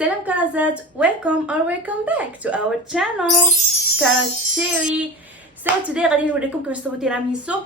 Salam Karazat, welcome or welcome back to our channel Karaz Cherry. So today غادي نوريكم كيفاش تصاوبوا تيراميسو،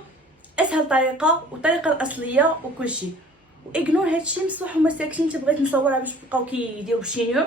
اسهل طريقه والطريقه الاصليه وكلشي. واغنور هادشي مصح وما ساكتين تبغيت نصورها باش تبقاو كيديروا شينيو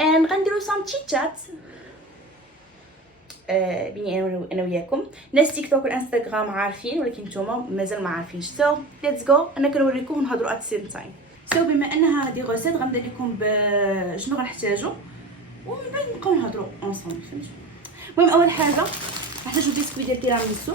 and غنديروا سام تشيت شات بيني انا وياكم. ناس تيك توك والانستغرام عارفين ولكن نتوما مازال ما عارفينش. سو ليتس جو، انا كنوريكم ونهضروا ات سيم تايم. سو بما انها هذه غوسيت غنبدا لكم بشنو غنحتاجو ومن بعد نبقاو نهضروا اونصومبل، فهمتوا؟ المهم اول حاجه غنحتاجو بسكويت ديال تيراميسو،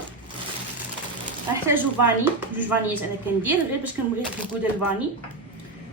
غنحتاجو فاني، جوج فانيات انا كندير غير باش كنبغي الكو ديال الفاني،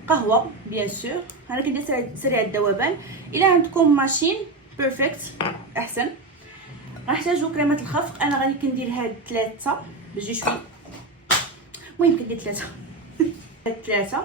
قهوه بيان سور انا كندير سريع الذوبان، الا عندكم ماشين بيرفكت احسن. غنحتاجو كريمه الخفق، انا غادي كندير هاد 3 بجوج شوي، المهم كندير 3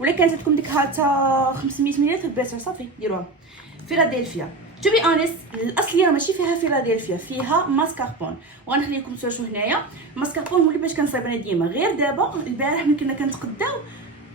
ولا كانت عندكم ديك هاتا 500 ملل بيتر صافي ديروها. فيلادلفيا تو بي اونست الاصليه ماشي فيها فيلادلفيا، فيها ماسكاربون، وغنخلي لكم تشوفوا هنايا. ماسكاربون ولي باش كنصايب انا ديما، غير دابا البارح ملي كنا كنتقداو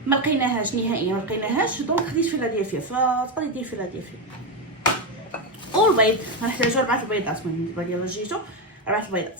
ما لقيناهاش نهائيا، ما لقيناهاش دونك خديت فيلادلفيا، فتقدري ديري فيلادلفيا. والبيض غنحتاجو 4 البيضات، المهم دابا ديال جيتو 4 البيضات.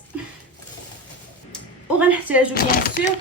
وغنحتاجو بيان سور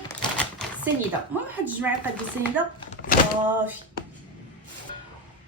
سنيده، المهم واحد 2 معالق ديال السنيده صافي.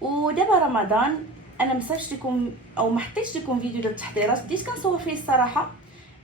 ودابا رمضان انا ما صايبش لكم او ما حطيتش لكم فيديو ديال التحضيرات، بديت كنصور فيه الصراحه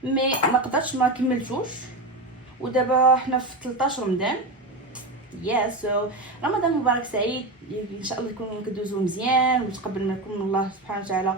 مي ما قدرتش ما كملتوش. ودابا حنا في 13 رمضان سو رمضان مبارك سعيد، ان شاء الله تكونوا كدوزوا مزيان وتقبل منكم الله سبحانه وتعالى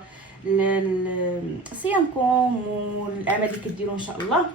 صيامكم والاعمال اللي كديروا ان شاء الله.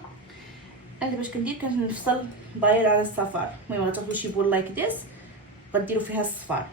انا باش كندير كنفصل باير على الصفار، المهم غتاخذوا شي بول لايك ديس غديروا فيها الصفار.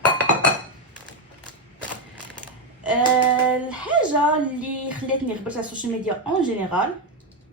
الحاجه اللي خلاتني غبرت على السوشيال ميديا اون جينيرال،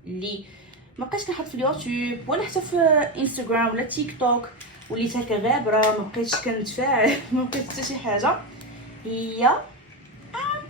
اللي ما بقيتش كنحط في اليوتيوب ولا حتى في انستغرام ولا تيك توك، وليت هكا غابره ما بقيتش كنتفاعل ما بقيت حتى شي حاجه، هي I'm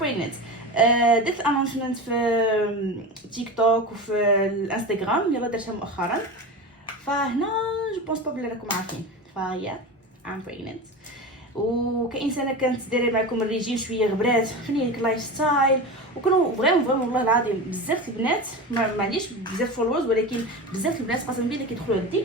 pregnant. درت انونسمنت في تيك توك وفي الانستغرام، يلا درتها مؤخرا، فهنا جو بونس با بلي راكم عارفين، فيا I'm pregnant. وكانسانه كانت دايره معكم الريجيم شويه غبرات، خليني ديك اللايف ستايل، وكانوا فريمون والله العظيم بزاف البنات ما عنديش بزاف فولورز، ولكن بزاف البنات قسم بالله كيدخلوا عندي،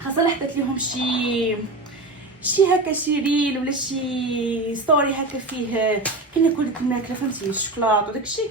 خاصه لا حطيت لهم شي هكا شي ريل ولا شي ستوري هكا فيه كناكل ديك الماكله فهمتي الشوكولاط وداك الشيء،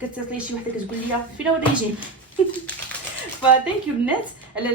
كتعطي شي وحده كتقول لي فين هو الريجيم. فثانك يو بنات على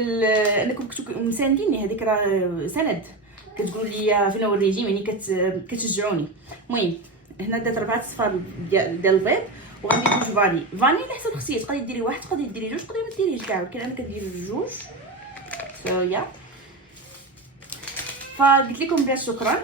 انكم كنتو مسانديني، هذيك راه سند، كتقولوا لي فين هو الريجيم، يعني كتشجعوني. المهم هنا درت 4 صفار ديال البيض، وغندير 2 فاني على حسب الخصيه، تقدري ديري 1 تقدري ديري 2 تقدري ما ديريش كاع، ولكن انا كندير 2. يا فقلت لكم بلا شكرا،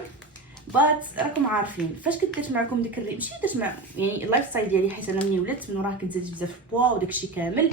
بات راكم عارفين فاش كنت درت معكم ديك ماشي درت مع يعني اللايف ستايل ديالي، حيت انا ملي ولدت من وراه كنت زادت بزاف البوا وداك الشيء كامل،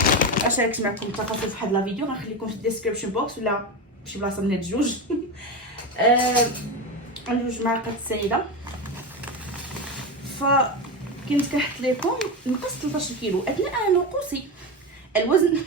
شاركت معكم التفاصيل في واحد لا فيديو غنخليكم في الديسكريبشن بوكس ولا شي بلاصه من هاد الجوج. عندي 2 معالق السنيده، فكنت كنحط لكم نقصت 13 كيلو اثناء نقوصي الوزن.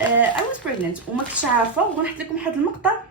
I was pregnant وما كنتش عارفه، وغنحط لكم واحد المقطع.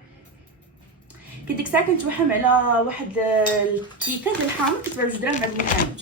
ديك الساعه كنت وحم على واحد الكيكه ديال الحامض كتباع ب2 درهم عند المحامد،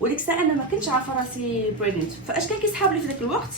وديك الساعه انا ما كنتش عارفه راسي بريغننت. فاش كان كيسحاب لي في ذاك الوقت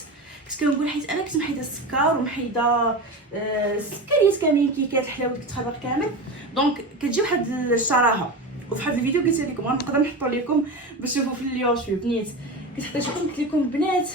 كنت كنقول، حيت انا كنت محيده السكر ومحيده السكريات كاملين، كيكات الحلاوه كتخربق كامل، دونك كتجي واحد الشراهه. وفي واحد الفيديو قلت لكم غنقدر نحطو لكم باش تشوفوا في اليوتيوب، نيت كنت حتى قلت لكم بنات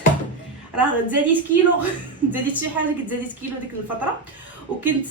راه تزاديت كيلو تزاديت شي حاجه، كنت زاديت كيلو ديك الفتره، وكنت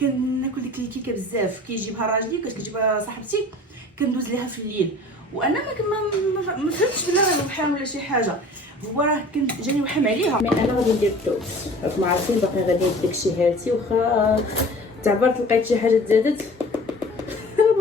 كناكل ديك الكيكه بزاف، كيجيبها راجلي كتجيبها صاحبتي كندوز ليها في الليل، وانا ما فهمتش بلا راه وحام ولا شي حاجه، هو راه كنت جاني وحام عليها. مي انا غادي ندير الدوز، راكم عارفين باقي غادي ندير داكشي هالتي، واخا تعبرت لقيت شي حاجه تزادت. انا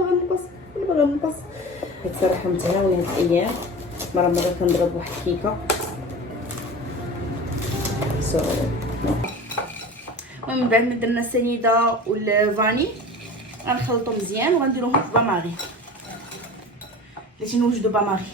باغا نقص حيت صراحه متهاونه هاد الايام، مره كنضرب واحد الكيكه. من بعد ما درنا السنيده والفاني غنخلطو مزيان وغنديروهم في باماغي، باش نوجدو باماغي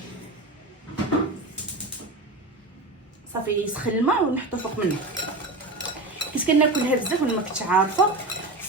صافي. يسخن الماء ونحطو فوق منه، كنت كناكلها بزاف وانا ما كنتش عارفه،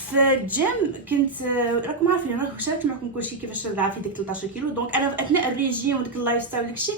في الجيم كنت راكم عارفين، راكم شاركت معكم كلشي كيفاش رجع في ديك 13 كيلو. دونك انا اثناء الريجيم وديك اللايف ستايل داكشي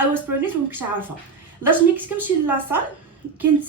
اي واز بريغنيت وما كنتش عارفه. لدرجه ملي كنت كنمشي لاصال كنت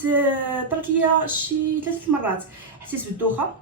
طرات ليا شي 3 مرات حسيت بالدوخه.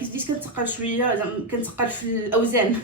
كنت بديت كنتقل شويه، كنتقل في الاوزان،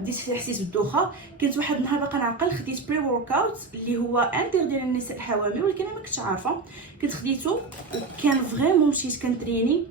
بديت حسيت بالدوخه. كنت واحد النهار باقا نعقل خديت بري ورك اوت اللي هو انتر ديال النساء الحوامل، ولكن انا ما كنتش عارفه. كنت خديته وكان فريمون مشيت كنتريني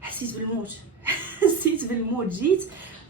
حسيت بالموت حسيت بالموت.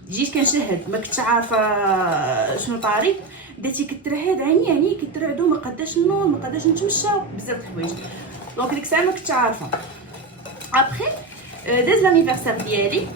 جيت كنشهد ما كنتش عارفه شنو طاري. بديتي كترعد عيني كترعدو، ما قداش نوض، ما قداش نتمشى، بزاف د الحوايج. دونك ديك الساعه ما كنتش عارفه. ابخي داز لانيفرسير ديالي،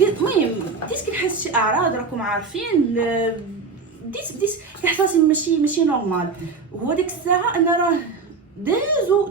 قلت المهم بديت كنحس شي اعراض راكم عارفين. بديت كنحس راسي ماشي نورمال. وهو ديك الساعه انا راه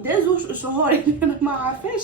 دازو شهور انا ما عارفاش.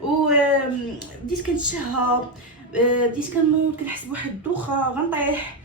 وبديت كنتشهى، بديت كنوض، كنحس بواحد الدوخه، غنطيح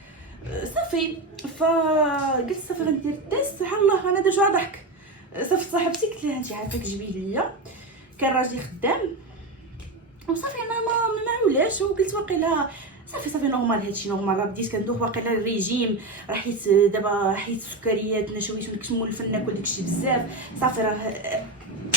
صافي. فقلت صافي غندير التيست. سبحان الله انا ديجا ضحك. صافي صاحبتي قلت لها انت عارفه كتجيبي ليا، كان راجلي خدام وصافي انا ما عولاش. وقلت واقيلا صافي نورمال، هادشي نورمال. راه بديت كندوخ واقيلا الريجيم، راه حيت دابا حيت السكريات، نشويت، ما كنتش مولفه ناكل داكشي بزاف. صافي راه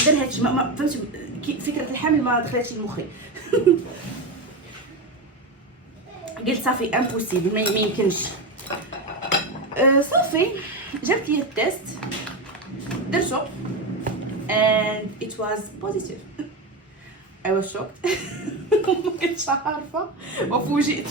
دار هادشي، ما فهمتش فكره الحمل ما دخلتش لمخي. قلت صافي امبوسيبل، ما يمكنش. صافي جابت لي التيست درتو and it was positive. I was shocked. ما كنتش عارفه وفوجئت.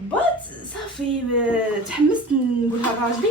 بات صافي تحمست نقولها لراجلي،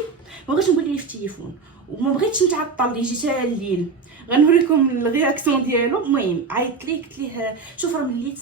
ما بغيتش نقول ليه في التليفون، وما بغيتش نتعطل لي. جيت الليل غنوريكم الرياكسيون ديالو. المهم عيطت ليه قلت ليه شوف راه مليت،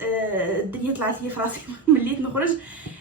الدنيا طلعت لي في راسي مليت نخرج. قال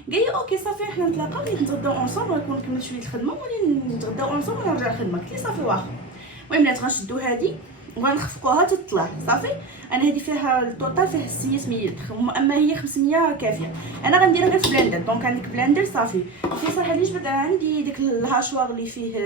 لي اوكي صافي حنا نتلاقاو، غادي نتغداو اونصومبل، غنكون كملت شويه الخدمه وغادي نتغداو اونصومبل ونرجع الخدمه. قلت لي صافي واخا. المهم بنات غنشدو هادي وغنخفقوها تطلع صافي. انا هادي فيها التوتال فيها 600 ملل، اما هي 500 كافيه. انا غنديرها غير في بلندر. دونك عندك بلندر صافي. في صراحه اللي جبت عندي ديك الهاشوار اللي فيه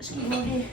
اش كيقولوا ليه،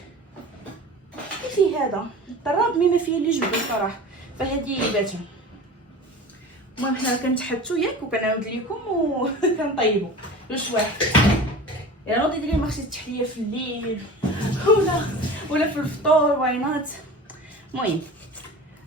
اللي فيه هذا الطراب، مي ما فيه اللي جبدو صراحه، فهادي باتها. المهم حنا كنتحدثوا ياك وكنعاود لكم وكنطيبوا جوج واحد. يعني نوض ندير مارشي التحليه في الليل ولا في الفطور واينات. المهم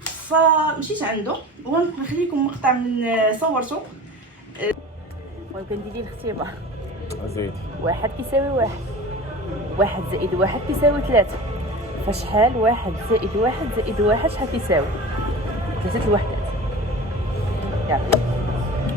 فمشيت عنده ونخليكم مقطع من صورته. المهم كندير الاختبار. زيد 1 كيساوي 1، 1 زائد 1 كيساوي 3. فشحال 1 زائد 1 زائد 1 شحال كيساوي؟ 3 الوحدات. يعطيك.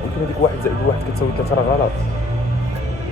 ولكن هذيك 1 زائد 1 كتساوي 3 راه غلط.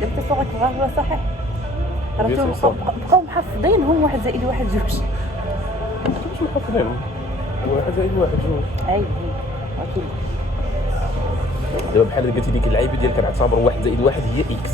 دابا تفوقك غير صحيح. راه بقاو محفظين هم 1 زائد 1 2. مش محفظين 1 زائد 1 2. اي اكيد. دابا بحال قلتي ديك اللعيبه ديال كنعتبر 1 زائد 1 هي اكس.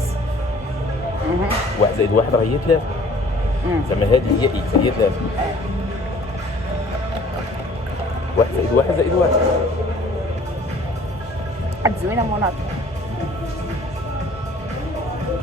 1 زائد 1 راه هي 3. زعما هذه هي اكس، هي 3. 1 زائد 1 زائد 1. عاد زوينه مناط.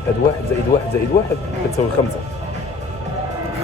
هاد 1 زائد 1 زائد 1 كتساوي 5.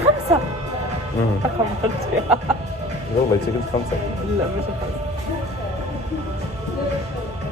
5. والله انت قلت 5. لا ماشي 5.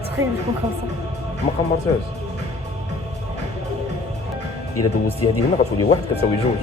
تخيل تكون 5. ما قمرتهاش. الا دوزتي هذه هنا غتولي 1 كتساوي 2.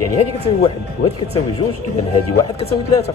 يعني هذه كتساوي 1 وهذه كتساوي 2، اذا هذه 1 كتساوي 3.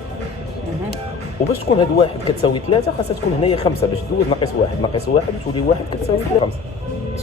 وباش تكون هاد 1 كتساوي 3 خاصها تكون هنايا 5. باش دوز ناقص 1 ناقص 1 تولي 1 كتساوي 5.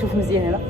شوف مزيان هنا.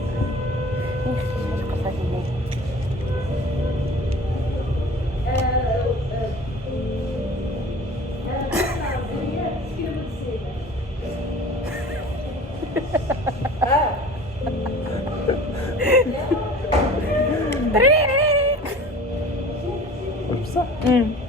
بصح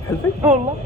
حلفي والله.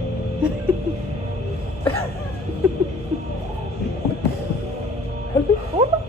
حلفي والله.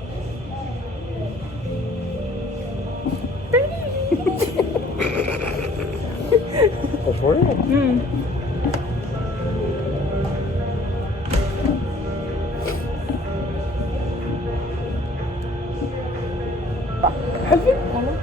شويه. حلفي والله.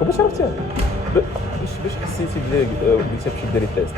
وباش عرفتيها باش حسيتي قلتي باش ديري تيست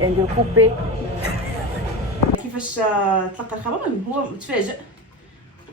ندير كوبي كيفاش تلقى الخبر. المهم هو متفاجئ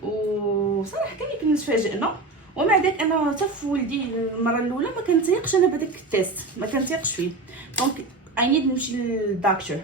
وصراحه كان يمكن تفاجئنا. ومع ذلك انا حتى في ولدي المره الاولى ما كنتيقش انا بهذاك التيست، ما كنتيقش فيه. دونك اي نيد نمشي للدكتور،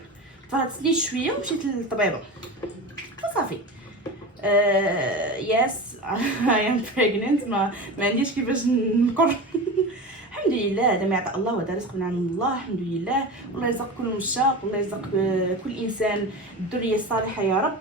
فهتسنيت شويه ومشيت للطبيبه فصافي. يس اي ام بريغننت. ما عنديش كيفاش نقر. الحمد لله، هذا ما عطاء الله وهذا رزق من عند الله. الحمد لله، والله يرزق كل مشاق، والله يرزق كل انسان الذريه الصالحه يا رب.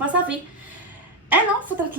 فصافي انا فتره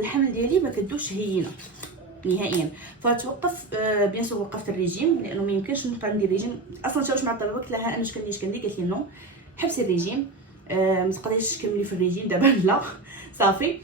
الحمل ديالي ما كدوش هينه نهائيا، فتوقف. بيان سور وقفت الريجيم لانه ما يمكنش نبقى ندير ريجيم. اصلا شاورت مع الطبيبه قلت لها انا اش كندير قالت لي نو، حبسي الريجيم، ما تقدريش تكملي في الريجيم دابا لا صافي.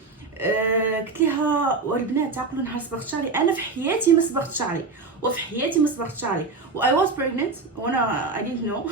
قلت لها والبنات تعقلوا نهار صبغت شعري، انا في حياتي ما صبغت شعري، وفي حياتي ما صبغت شعري، و I was pregnant وانا I didn't know.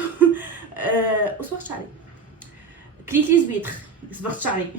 وصبغت شعري. كليت لي زبيدخ صبغت شعري.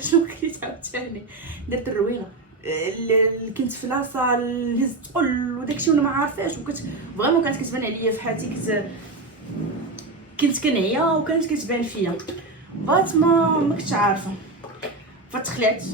شنو كليت عاوتاني؟ درت الروينه اللي كنت في لاصه اللي هز تقل وداكشي وانا ما عارفاش، وكنت فريمون كانت كتبان عليا في حياتي، كنت كنعيا وكانت كتبان فيا بات ما كنتش عارفه. فتخلعت،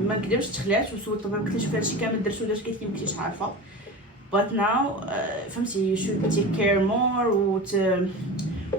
ما نكذبش تخلعت وسولت الطبيب قلت له شوف هادشي كامل درتو داش، قالت لي ما كنتيش عارفه. بات ناو فهمتي شو تيك كير مور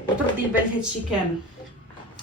وتردي البال لهادشي كامل.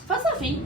فصافي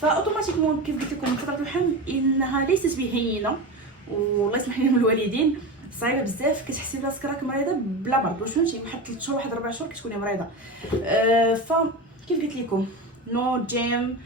فاوتوماتيكمون كيف قلت لكم فتره الحمل انها ليست بهينه، والله يسمح لي من الوالدين صعيبه بزاف. كتحسي براسك راك مريضه بلا مرض، واش فهمتي واحد 3 شهور واحد 4 شهور كتكوني مريضه. فكيف قلت لكم نو جيم،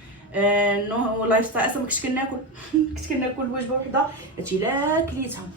نو لايف ستايل. اصلا ما كنتش كناكل كنت كناكل وجبه وحده هادشي لا كليتها،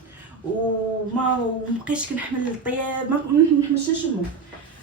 وما بقيتش كنحمل الطياب، ما نحملش نشمو.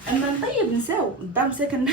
اما نطيب نساو الدار مساكن.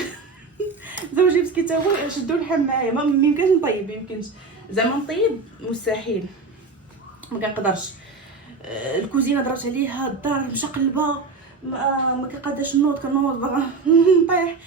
زوجي مسكين تا هو شدوا اللحم معايا، ما يمكنش نطيب، ما يمكنش زعما نطيب مستحيل، ما كنقدرش. الكوزينه ضربت عليها، الدار مشقلبه، ما كنقدرش نوض، كنوض باغا نطيح.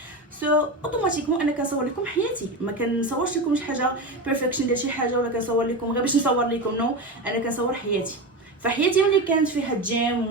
اوتوماتيكمون انا كنصور لكم حياتي، ما كنصورش لكم شي حاجه بيرفكشن ديال شي حاجه، ولا كنصور لكم غير باش نصور لكم نو. انا كنصور حياتي، فحياتي ملي كانت فيها جيم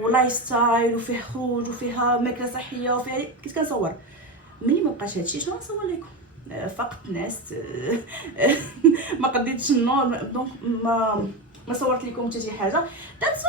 ولايف ستايل وفيه خروج وفيها ماكله صحيه وفيها كنت كنصور. ملي ما بقاش هادشي شنو نصور لكم؟ فقط ناس ما قديتش النور، دونك ما صورت لكم حتى شي حاجه. ذاتس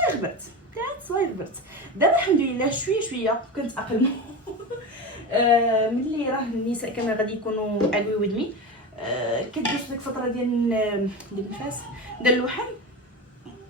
واي غبرت. دابا الحمد لله شويه كنت اقل. ملي راه النساء كما غادي يكونوا agree with me، كدوز ديك الفتره ديال النفاس ديال اللحم.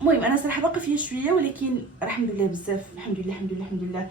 المهم انا صراحه باقي فيها شويه، ولكن الحمد لله بزاف، الحمد لله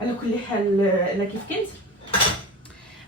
على كل حال. انا كيف كنت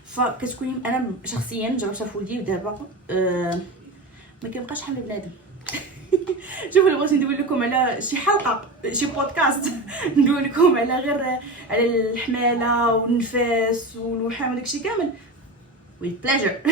فكتكوني انا شخصيا جربتها في ولدي ودابا ما كيبقاش حامل بنادم. شوفوا اللي بغيت ندوي لكم على شي حلقه شي بودكاست ندوي لكم على غير على الحماله والنفاس والوحام وداكشي كامل with pleasure.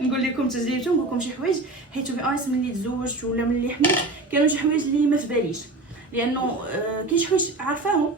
نقول لكم تجربتي ونقول لكم شي حوايج، حيت بي اونست ملي تزوجت ولا ملي حملت كانوا شي حوايج اللي ما في باليش، لانه كاين شي حوايج عارفاهم،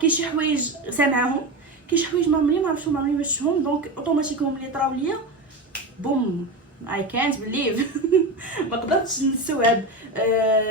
كاين شي حوايج سامعاهم، كاين شي حوايج ما عمري ما عرفتهم، ما عمري ما شفتهم. دونك اوتوماتيكمون ملي طراو ليا بوم I can't believe. ما قدرتش نستوعب.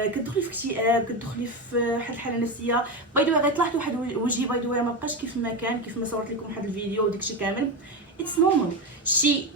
كتدخلي في اكتئاب، كتدخلي في واحد الحاله نفسيه. باي ذا غتلاحظوا واحد وجهي باي ذا ما بقاش كيف ما كان، كيف ما صورت لكم واحد الفيديو وداكشي كامل. اتس نورمال. شي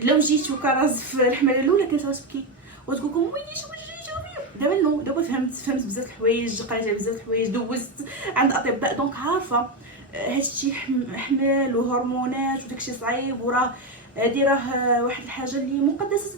لو جيت وكراز في الحمله الاولى كنت غتبكي وتقول لكم وي شنو جيت. دابا نو، دابا فهمت بزاف الحوايج، قريت على بزاف الحوايج، دوزت عند اطباء، دونك عارفه هادشي حمل وهرمونات وداكشي صعيب، وراه هادي راه واحد الحاجه اللي مقدسه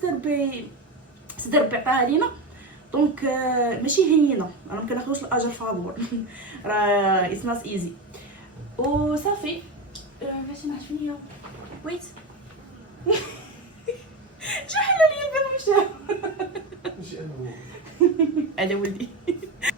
سيدي ربي عطاها لينا. دونك ماشي هينه، انا ما كناخذوش الاجر فابور. راه اتس نوت ايزي. وصافي باش نعرف شنو ويت. شو حل لي الباب مشى. ماشي انا هذا ولدي.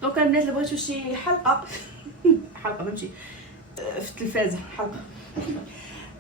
دونك البنات اللي بغيتو شي حلقه فهمتي في التلفازه حلقه،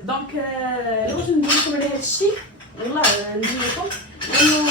دونك لو بغيت ندير لكم على هذا الشيء والله ندير لكم، لانه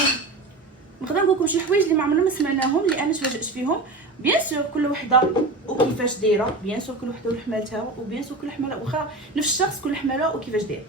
نقدر نقول لكم شي حوايج اللي ما عمرنا ما سمعناهم، اللي انا تفاجات فيهم. بيان سور كل وحده وكيفاش دايره، بيان سور كل وحده وحمالتها، وبيان سور كل حماله واخا نفس الشخص كل حماله وكيفاش داير.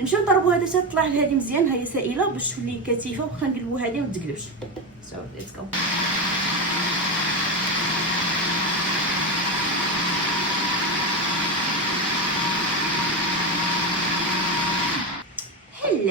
نمشيو نضربوا هذا حتى تطلع هذه مزيان، هي سائله باش تولي كثيفه، واخا نقلبوا هذه وما تقلبش. سو ليتس جو.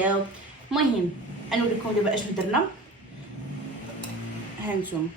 هلو. المهم غنوريكم دابا اش درنا. هانتوما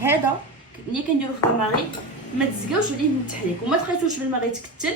هذا ملي كنديرو في الماغي ما تزكاوش عليه من التحريك وما تخليتوش بالماغي يتكتل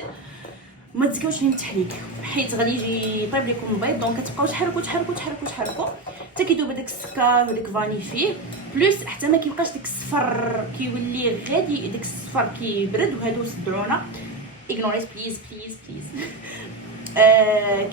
وما تزكاوش عليه من التحريك حيت غادي يجي يطيب لكم البيض. دونك كتبقاو تحركوا تحركوا تحركوا تحركوا حتى كيذوب هذاك السكر وداك فاني فيه بلوس حتى ما كيبقاش داك الصفر كيولي غادي داك الصفر كيبرد. وهادو صدعونا اغنوريز بليز بليز بليز.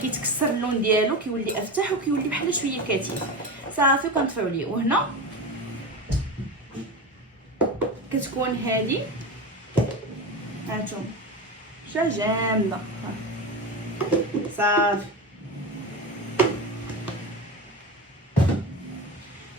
كيتكسر اللون ديالو كيولي افتح وكيولي بحال شويه كتيف صافي كنطفيو ليه. وهنا كتكون هادي هانتوما شا جامده صافي.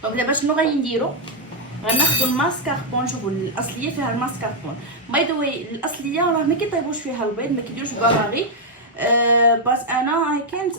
دونك دابا شنو غادي نديرو غناخدو الماسكاربون. شوفوا الاصليه فيها الماسكاربون باي ذا واي الاصليه راه ما كيطيبوش فيها البيض ما كيديروش باغي بس انا اي كانت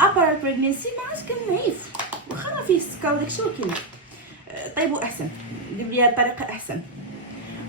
ابار البريغنينسي ما عرفتش كنعيف واخا راه فيه السكر وداكشي ولكن طيبوا احسن دير ليها طريقه احسن.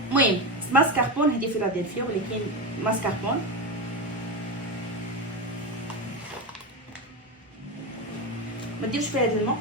المهم ماسكاربون هذه فيلادلفيا ولكن ماسكاربون ما ديروش فيها هذا الماء.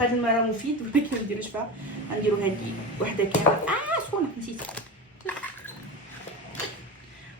هذا الماء راه مفيد ولكن ما ديروش فيها. غنديرو هذه وحده كامله سخونه نسيت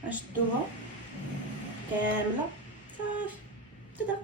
غنشدوها كامله صافي تدا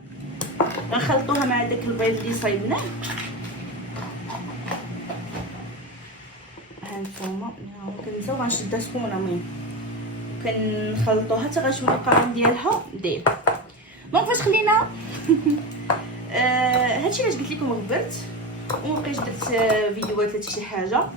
غنخلطوها مع داك البيض اللي صايبناه. هانتوما كنساو غنشدها سخونه. المهم كنخلطوها حتى غتولي القوام ديالها داير. دونك فاش خلينا هادشي علاش قلت لكم غبرت ومبقيتش درت فيديوهات ولا شي حاجه.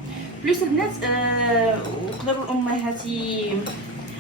بلوس البنات وقدروا الامهات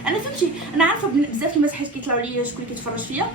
انا فهمتي انا عارفه بزاف المسحات كيطلعوا ليا شكون كيتفرج فيا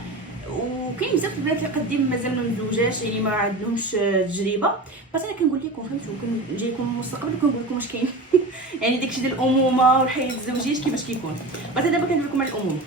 وكاين بزاف البنات اللي قديم مازال ما مزوجاش يعني ما عندهمش تجربه. بس انا كنقول لكم فهمتوا كنجي لكم المستقبل وكنقول لكم واش كاين يعني داكشي ديال الامومه والحياه الزوجيه كيفاش كيكون. بس دابا كندير لكم على الامومه.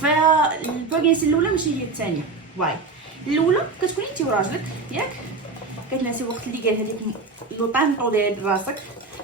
فالبروغريسي الاولى ماشي هي الثانيه. واي الاولى كتكوني انت وراجلك ياك كتناسي الوقت اللي قال هذيك لو طاح نطودي براسك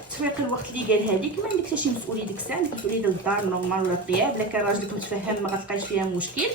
تفيقي الوقت اللي قال هذيك ما عندك حتى شي مسؤوليه ديك الساعه عندك مسؤوليه ديال الدار نورمال ولا الطياب. الا كان راجلك متفهم ما غتلقايش فيها مشكل.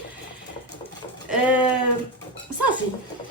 صافي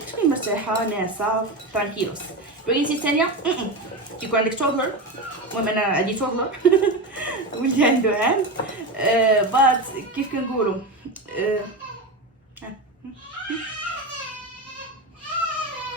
تكوني مرتاحه ناعسه ترانكيلوس. البروغريسي الثانيه كيكون عندك توغلر. المهم انا عندي توغلر ولدي عنده عام بات كيف كنقولوا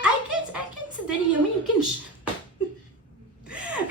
I can't صدقني ما يمكنش.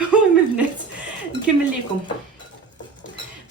المهم البنات نكمل لكم.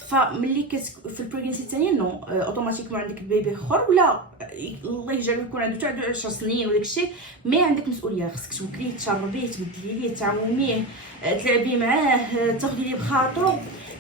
فملي في البريغنسي الثانيه نو اوتوماتيكمون عندك بيبي اخر ولا الله يجعله يكون عنده حتى 10 سنين وداك الشيء مي عندك مسؤوليه. خصك توكليه تشربيه تبدلي ليه تعوميه تلعبي معاه تاخدي ليه بخاطرو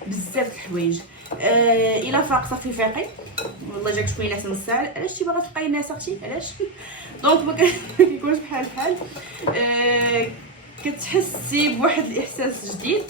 بزاف د الحوايج. الا فاق صافي فاقي والله جاك شويه ناس نص ساعه. علاش تي باغا تبقاي ناس اختي علاش؟ دونك ما كيكونش بحال كتحسي بواحد الاحساس جديد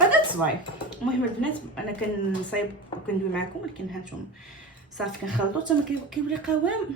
هذا تصوير. المهم البنات انا كنصايب وكندوي معكم ولكن هانتوما صافي كنخلطو حتى ما كيولي قوام.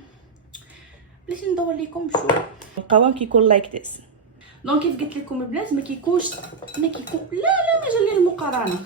بلاتي ندور لكم شو القوام كيكون لايك ذس. دونك كيف قلت لكم البنات ما كيكون لا مجال للمقارنه.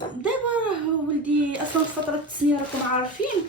دابا ولدي اصلا في فتره التسنيه راكم عارفين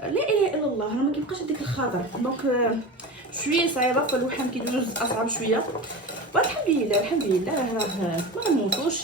لا اله الا الله انا ما كيبقاش هذيك الخضر. دونك شويه صعيبه فالوحم كيدوز اصعب شويه. والحمد لله الحمد لله راه ما نموتوش.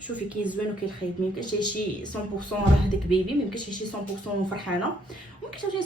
شوفي كيزوين وكيخايب. ما يمكنش شي 100% راه هذاك بيبي ما يمكنش شي 100% فرحانه وما يمكنش شي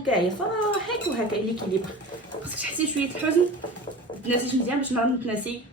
100% كايه. فراه هيك وهكا اللي كيليبر. خاصك تحسي شويه الحزن تناسيش مزيان باش نعرف نتناسي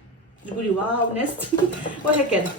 تقولي واو نست وهكذا.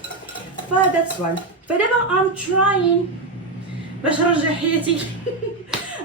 فذاتس وان. فدابا ام تراين باش نرجع حياتي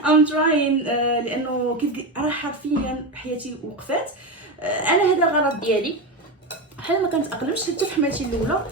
ام تراين لانه كيف راه حرفيا حياتي وقفات. انا هذا الغرض ديالي بحال ما كنتاقلمش حتى في حماتي الاولى.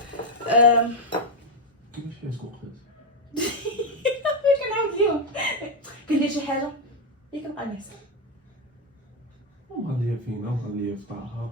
كيفاش حياتك وقفات؟ واش كنعاود ليهم كندير شي حاجه اللي كنبقى نحس وغنليا فينا وغنليا في طاها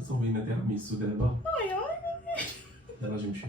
تصوبينا تيراميسو دابا دابا اجي نمشيو.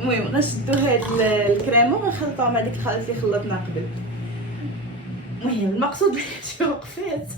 المهم غنشدو هاد الكريمه ونخلطوها مع ديك الخليط اللي خلطنا قبل. المهم المقصود بحياتي وقفات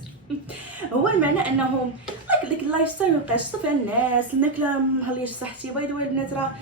هو المعنى انه ديك اللايف ستايل مابقاش صافي الناس الماكله مهلياش صحتي. باي ذا واي البنات راه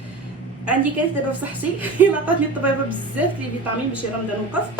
عندي كارثه دابا في صحتي الا عطاتني الطبيبه بزاف لي فيتامين باش رمضان وقف.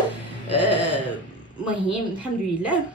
المهم الحمد لله.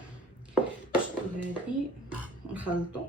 نشطو هادي ونخلطو.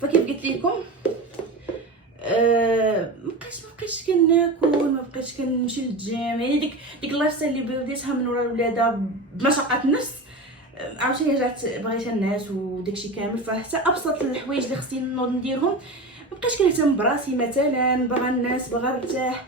فكيف قلت لكم مابقيتش كناكل، مابقيتش كنمشي للجيم، يعني ديك اللايف ستايل اللي بديتها من ورا الولاده بمشقه النفس عاوتاني رجعت بغيتها الناس وداكشي كامل. فحتى ابسط الحوايج اللي خصني نوض نديرهم مابقيتش كنهتم براسي، مثلا باغا الناس باغا نرتاح.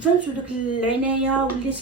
فهمتوا دوك العنايه وليت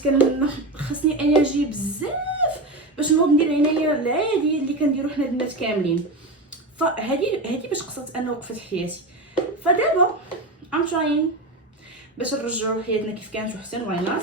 خصني انرجي بزاف باش نوض ندير العنايه العاديه اللي كنديرو حنا البنات كاملين. فهذه باش قصدت انا وقفت حياتي. فدابا ام تراين باش نرجعوا حياتنا كيف كانت وحسن واي نوت.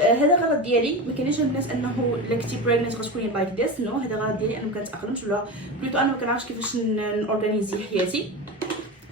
هذا غلط ديالي، ما كاينش الناس انه الا كنتي بريغننت غتكوني لايك ذس. نو، هذا غلط ديالي، انا ما كنتاقلمش ولا بلوتو انا ما كنعرفش كيفاش نورغانيزي حياتي.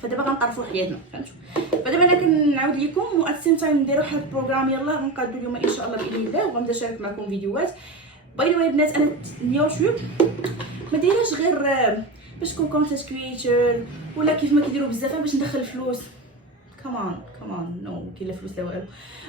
فدابا غنطرفوا حياتنا، فهمتوا؟ فدابا انا كنعاود لكم وات سيم تايم نديروا واحد البروغرام يلاه غنقادو اليوم ان شاء الله باذن الله، وغنبدا نشارك معكم فيديوهات. باي ذا واي بنات انا اليوتيوب ما دايراش غير باش نكون كونتنت كرييتور ولا كيف ما كيديروا بزاف باش ندخل فلوس. كمان نو، كاين لا فلوس لا والو،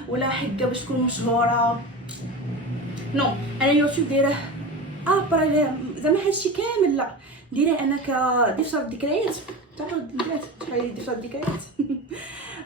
ولا حقه باش تكون مشهوره. نو، انا اليوتيوب دايره ابرا زعما هادشي كامل، لا دايره انا كدفتر الذكريات. تعرفوا البنات شحال دفتر الذكريات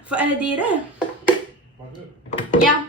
فانا دايراه يا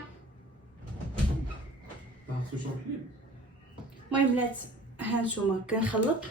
المهم بنات. ها نتوما كنخلط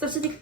صافي ديك،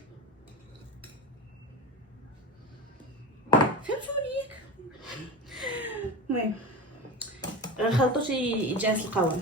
فهمتوني ياك؟ المهم غنخلطو يتجانس القوام.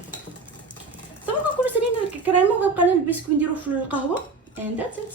صافي كنكونو سالينا الكريمه وغنبقى لنا البسكويت نديرو في القهوه اند ذاتس ات.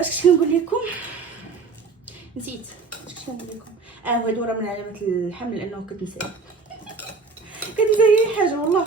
اش كنت كنقول لكم؟ نسيت اش كنت كنقول لكم. هادو راه من علامات الحمل لانه كتنسى اي حاجه والله.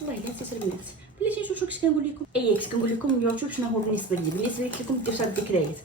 والله الا نسيت البنات. بلاتي شوفوا كنت كنقول لكم. كنت كنقول لكم اليوتيوب شنو هو بالنسبه لي. قلت لكم دفتر الذكريات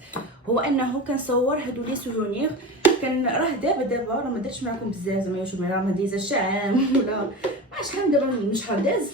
هو انه كنصور هادو لي سوفونير. راه دابا راه ما درتش معكم بزاف زعما يوتيوب، راه ما دايزاش عام ولا شحال دابا من شهر داز.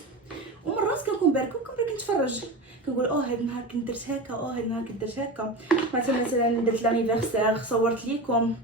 ومرات كنكون باركه كنتفرج كنقول هاد النهار كنت درت هكا، هاد النهار كنت درت هكا. مثلا درت لانيفرسير صورت لكم،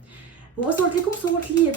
صورت لي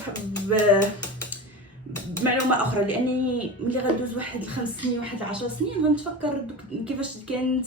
بمعلومه اخرى، لانني ملي غدوز واحد 5 سنين واحد 10 سنين غنتفكر كيفاش كانت،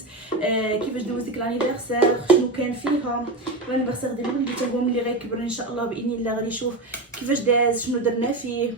كيفاش دوزت ديك لانيفرسير، شنو كان فيها. لانيفرسير ديال ولدي تنقول ملي غيكبر ان شاء الله باذن الله غادي يشوف كيفاش داز، شنو درنا فيه،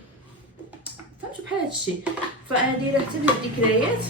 فهمتوا بحال هادشي. فانا دايره حتى الذكريات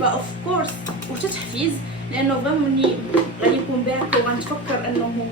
فاوف كورس وحتى تحفيز، لانه فريمون ملي غادي يكون باك وغنتفكر انه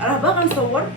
راه باغا نصور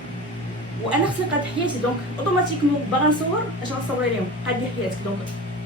وانا خصني نقاد حياتي. دونك اوتوماتيكمون باغا نصور اش غنصور اليوم، قادي حياتك. دونك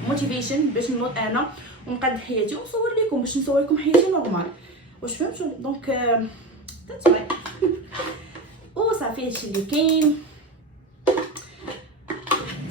موتيفيشن باش نوض انا ونقاد حياتي ونصور لكم باش نصور لكم حياتي نورمال. واش فهمتوا؟ دونك ذاتس واي وصافي هادشي اللي كاين.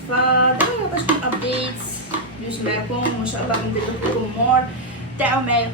فدابا عطيتكم ابديت دوز معكم وان شاء الله غندير لكم مور. دعوا معايا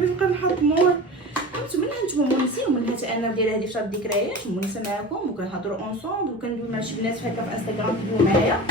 باش نبقى نحط مور. فهمتوا؟ منها نتوما مونسين ومنها حتى انا دايره هذه في الذكريات مونسه معكم وكنهضروا اونصومبل وكندوي مع شي بنات هكا في انستغرام كيدويو معايا.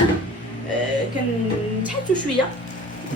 كنتحدثوا شويه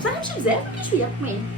صراحه ماشي بزاف ولكن شويه. المهم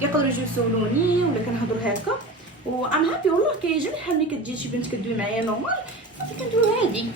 كيقدروا يجيو يسولوني ولا كنهضروا هكا وام هابي والله. كيعجبني الحال ملي كتجي شي بنت كدوي معايا نورمال صافي كندويو عادي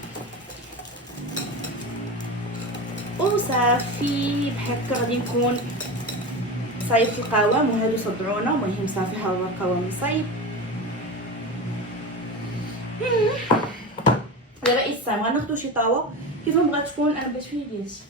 وصافي. بحال هكا غادي نكون صايبت القوام وهادو صدعونا. المهم صافي ها هو القوام صايب. دابا الساعه غناخدو شي طاوه كيف ما بغات تكون. انا بغيت فين ديالتي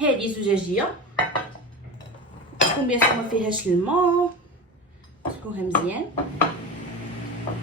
هادي زجاجيه تكون بيان سور ما فيهاش الماء، تكونها مزيان.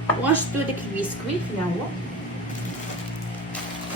وغنشدو داك البسكويت فين هو.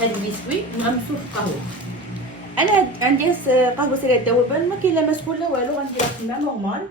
هاد البسكويت غنمسوه في القهوه. انا عندي قهوه سريعه الذوبان ما كاين لا مسكون لا والو، غنديرها في الماء نورمال.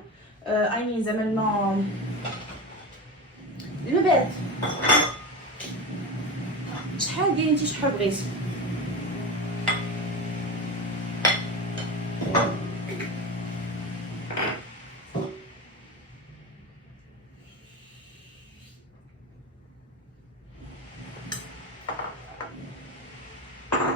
اي زعما الماء بارد. شحال ديري انتي شحال بغيتي.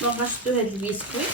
دونك غنشدو هاد البسكويت.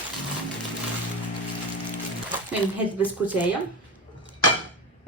المهم هاد البسكوتايه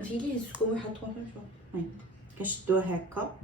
فيه ليه السكوم يحطوها فين شوف. المهم كنشدوها هكا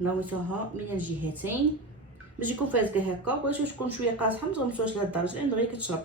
نوتوها من الجهتين باش يكون فازكه هكا، بغيتو تكون شويه قاصحه ما تغمسوهاش لهاد الدرجه لان دغيا كتشرب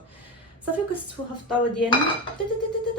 صافي. وكنستفوها في الطاوه ديالنا.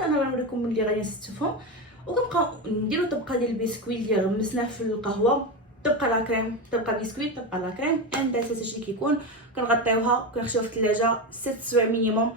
انا غنوريكم ملي غادي نستفهم. وكنبقاو نديرو طبقه ديال البسكويت اللي غمسناه في القهوه، تبقى لا كريم، تبقى بسكويت، تبقى لا كريم اند ذاتس اللي كيكون. كنغطيوها وكنخليوها في الثلاجه 6 سوايع مينيموم.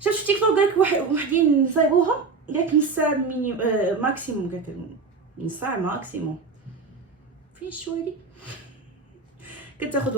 شفت في تيك توك قالك وحدين صايبوها قالك نص ساعه ماكسيموم، قالك نص ساعه ماكسيموم. فين الشوالي كتاخد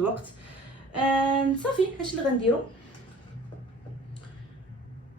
وقت. صافي هادشي اللي غنديرو.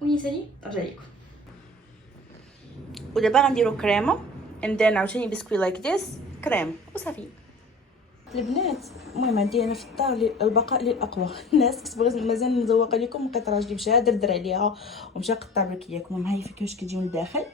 ونيسالي نرجع لكم. ودابا غنديرو كريمه and then عاوتاني بسكويت لايك ذيس كريم وصافي. البنات المهم عندي انا في الدار البقاء للاقوى. الناس كتبغي مازال نزوق لكم، لقيت راجلي مشى دردر عليها ومشى قطع لك اياكم. المهم هاي كيفاش كتجيو لداخل.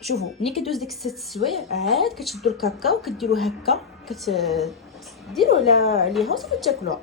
شوفوا ملي كدوز ديك 6 سوايع عاد كتشدوا الكاكاو كديروا هكا كتديروا عليها وصافي تاكلوها.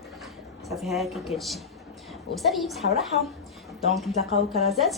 صافي هكا كتجي وصافي بصحه وراحه. دونك نتلاقاو كرازات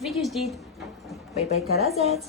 فيديو جديد. باي باي كرازات.